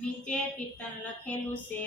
નીચે કીર્તન લખેલું છે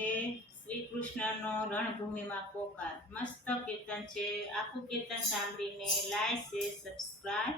શ્રી કૃષ્ણનો રણભૂમિમાં પોકાર. મસ્ત કીર્તન છે. આખું કીર્તન સાંભળીને લાઈક છે સબસ્ક્રાઇબ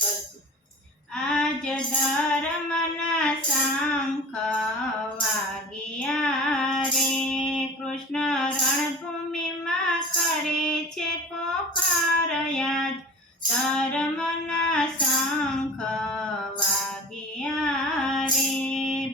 કરજો. આજ ધર્મના શંખ વાગ્યા રે, કૃષ્ણ રણભૂમિમાં કરે છે પોકાર. આજ ધર્મના શંખ વાગ્યા રે,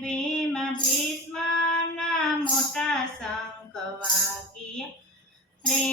ભીમ ભીષ્મના મોટા શંખ વાગ્યા રે.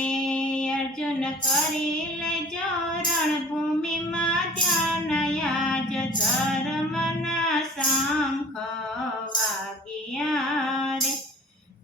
અર્જુન કરી લેજો રણભૂમિમાં ધ્યાન, આજ ધર્મના શંખ વાગ્યા રે.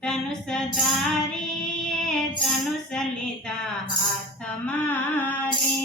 ધનુષ ધારીએ ધનુષ લીધા હાથમાં રે,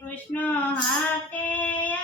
કૃષ્ણ હાકે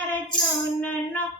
અર્જુનનો રથ.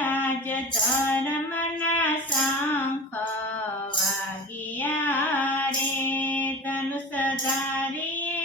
આજ ધર્મના શંખ વાગ્યા રે. ધનુષ ધારીએ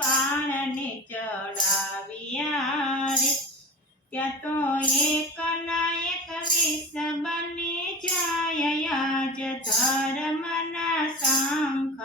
બાણને ચડાવ્યા રે, ત્યાં તો એકના એક વિષ બની જાય. આજ ધર્મના શંખ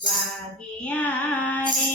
વાગ્યા રે.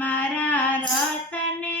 મારા રથને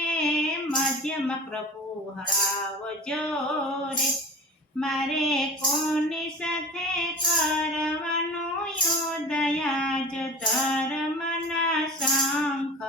મધ્યમાં પ્રભુ હરાવજો રે, મારે કોની સાથે કરવાનું યુદ્ધ. આજ ધર્મના શંખ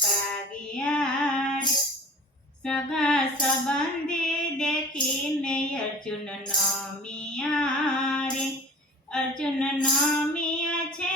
વાગ્યા રે. સગા સંબંધી દેખીને અર્જુન નમ્યા રે, અર્જુન નમ્યા છે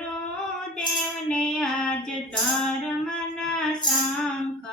ગુરુદેવને. આજ ધર્મના શંખ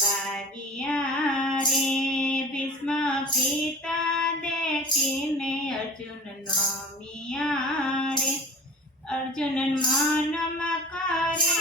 વાગ્યા રે. ભીષ્મ પિતા દેખીને અર્જુન નમ્યા રે, અર્જુન મનમાં કરે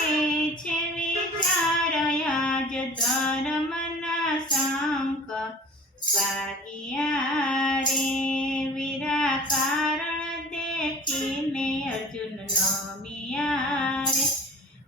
છે વિચાર. આજ ધર્મના શંખ વાગ્યા રે. વીરા કારણ દેખીને અર્જુન નમ્યા રે,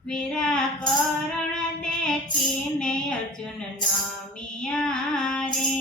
વીરા કરણ દેખીને અર્જુન નમ્યા રે.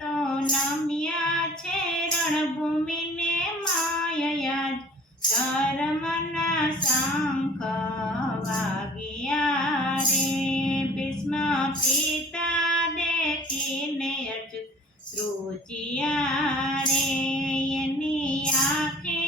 તો નમ્યા છે રણભૂમિને માયા, ધર્મના શંખ વાગ્યા રે. ભીષ્મ પિતા દેખીને અર્જુન ધ્રુજ્યા રે, એની આંખે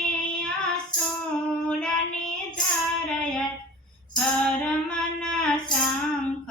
આંસુડાની ધાર. ધર્મના શંખ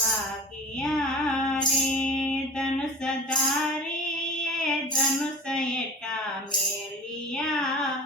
વાગ્યા રે. ધનુષ ધારીએ ધનુષ એટા મેલિયા,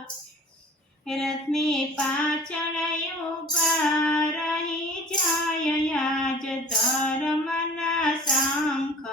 રથની પાછળ ઉભા રહી જાય. આજ ધર્મના શંખ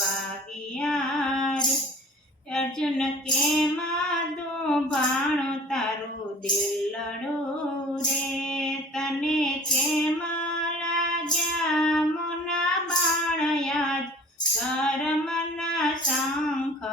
વાગ્યા રે. અર્જુન કે માધું ભાણું તારું દિલડું રે, તને કેમ લાગ્યા મોના બાણ. આજ ધર્મના શંખ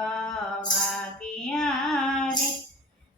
વાગ્યા રે.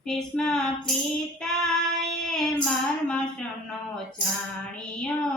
ભીષ્મ પિતાએ મર્મ શમનો જાણ્યો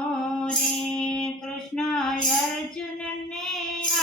રે, કૃષ્ણ અર્જુનને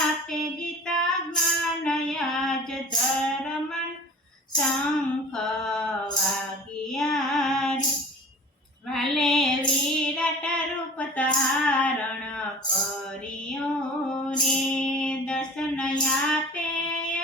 આપે ગીતા જ્ઞાન. આજ ધર્મના શંખ વાગ્યા રે. વાલે વિરાટ રૂપ ધારણ કર્યો રે, દર્શન આપે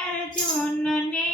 અર્જુનને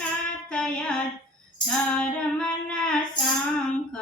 નાથ. આજ ધર્મના શંખ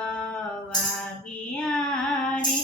વાગ્યા રે.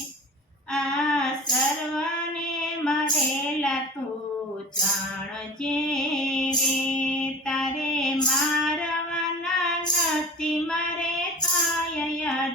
આ સર્વને મરેલા તું જાણજે રે, તારે મારવાના નથી મારે કાય. આજ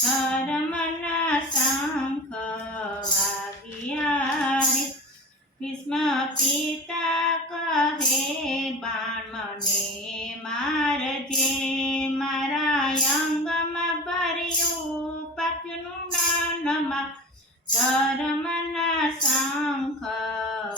ધર્મના શંખ વાગ્યા રે. ભીષ્મ પિતા કહે બાણ મને મારજે, મારા અંગમાં ભર્યું પાક્યું દાનમાં. ધર્મના શંખ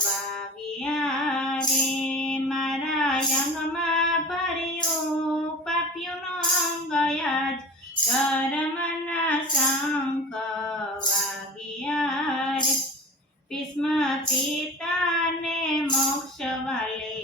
વાગ્યા રે. મારા અંગમાં ભર્યું પાપ્યું અંગ. આજ ધર્મના શંખ વાગ્યા રે. ભીષ્મ પિતાને મોક્ષ વાલે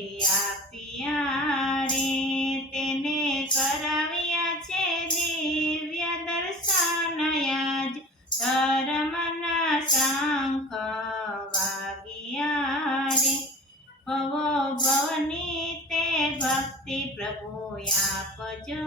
પ્રભુ આપજો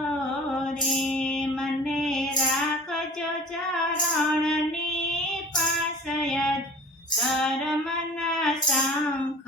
રે મને રાખજો ચરણની પાસયદ ધર્મના શંખ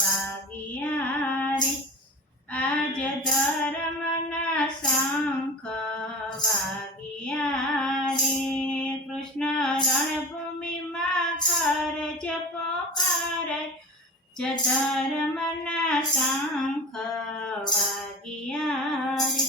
વાગ્યા રે આજ ધર્મના શંખ વાગ્યા રે કૃષ્ણ રણભૂમિમાં કરજ પોકાર જ ધર્મના શંખ વાગ્યા રે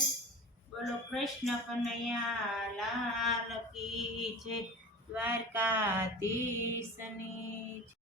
બોલો કૃષ્ણ કનૈયા લાલ કી જય દ્વારકાધીશની